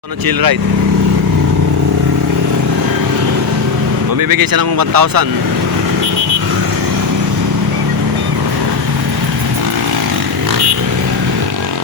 Ano, chill ride. Mamibigay siya ng 1,000.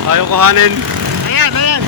Ayaw kuhanin. Ayan, ayan.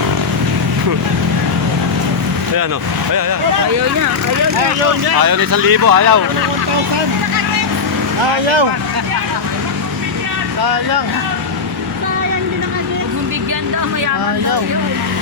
Ayan o. Ayan. Ayaw niya. Ayaw niya. Ayaw ni 1,000. Ayaw. 1,000. Ayaw. Sayang. Sayang din ang agad. Huwag mong bigyan daw, mayaman daw yun.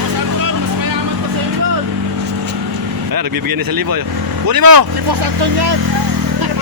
Mas mayaman pa sa yun. Ayan, nagbibigay ni 1,000. Ayaw. Kunin mo! Si Boss Anton yan.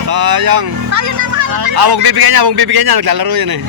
Sayang. Tayo na mahal. Huwag bibigyan niya. Huwag bibigyan niya. Naglalaro yan eh.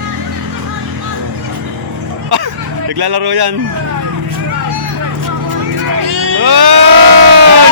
Naglalaro yan. Oh!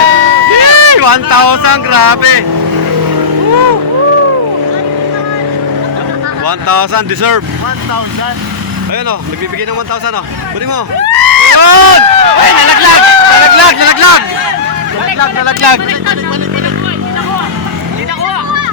Yay! 1,000. Grabe. 1,000 deserve. 1,000. Ayun o, nagbibigay ng 1,000 o. Kunin mo. Ayun! Ay, nalaglag! Nalaglag! Nalaglag! Nalaglag! Nalaglag!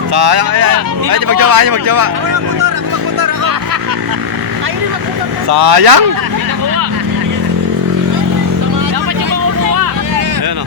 Sayang, ayan. Ay, di magjawa, ay, di magjawa. Sayang! Dapat yung makukuha. Ayan o.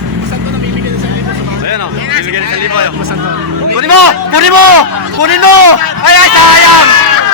Ayan o, bibigyan ng 1,000 o. Kunin mo! Kunin mo! Kunin mo! Ay, ay, sayang!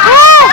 Woo!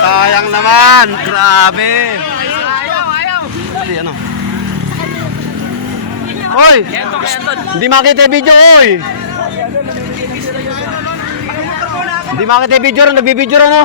Sayang naman! Grabe! Ay, ano? Hoy! Hindi makita yung video, hoy! Hindi makita yung video, nagbibideo rin, no?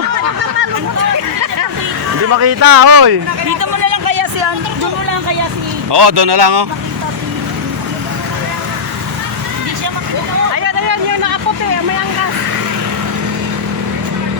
Hindi makita, hoy! Dito mo na lang kaya si doon mo lang kaya si... Oo, doon na lang, oh. Hindi siya makita. Ayan, yung nakaputi, may angkas.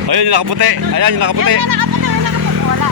Ayun, yung nakaputi. Ayan, yung nakaputi. Yung nakaputi. Wala.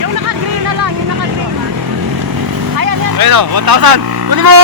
Yung naka-green na lang, yung naka-green. Ayan. Ayun o, 1,000. Kunin mo!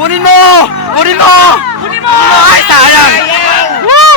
Kunin mo! Kunin mo! Kunin mo! Ay, sayang! Woo!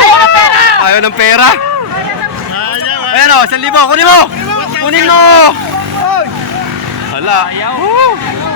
Ayaw ng pera. Ayaw. Ayan o, 1,000. Kunin mo! Kunin mo! Hala. Woo!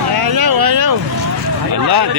Ayaw. Hala,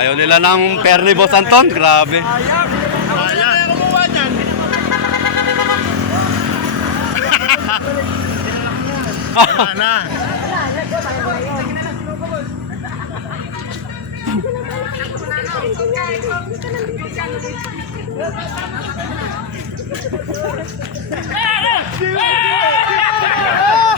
ayaw nila ng pera ni Boss Anton. Grabe. Ayaw. Kumuha dyan. Ana.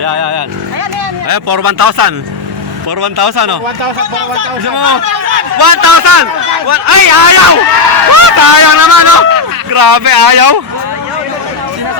Ayan. Ayan. Ayan, for 1,000. For 1,000 o. 1,000. Gusto mo? 1,000! Ay, ayaw! Sayang naman, oh! Grabe, ayaw!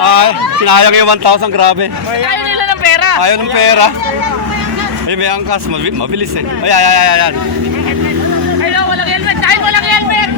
Ay, sinayang yung 1,000, grabe. Ayaw nila ng pera. Ayaw ng pera. Ay, may angkas. Mabilis eh. Ayan. Ayaw, walang helmet. Dahil walang helmet.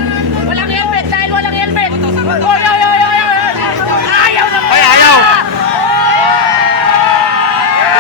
Walang helmet. Dahil walang helmet. Ayaw ng Ay, ayaw!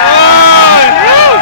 Ay! Woo!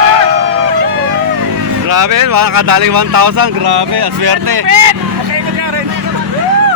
Grabe, makakadaling 1,000. Grabe, aswerte.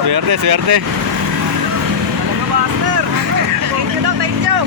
Swerte. Thank you.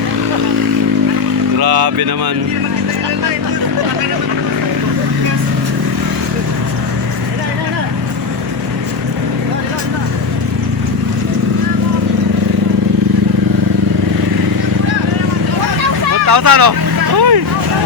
Grabe naman. $1,000 oh.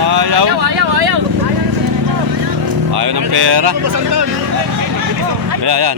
Ay, ayaw. Ayaw ng pera. Boss Anton. Ayan.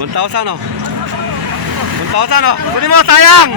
1,000 oh. 1,000 oh. Kunin mo, sayang.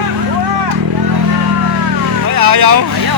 Ay, ayaw. Ayaw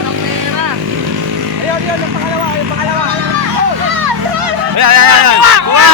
ng pera. Yung pangalawa. Ayan. Kuha.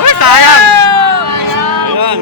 Uy, sayang. Ayan.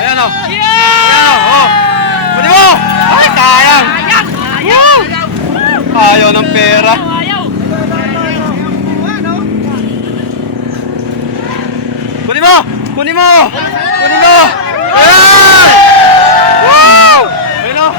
Ayan oh. Oh. Kunin mo. Ay, sayang. Woo! Ayaw ng pera. Kunin mo. Ayan! Woo! Ayun oh.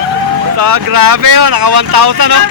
Grabe oh, naka 1,000 oh.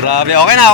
Grabe, okay na.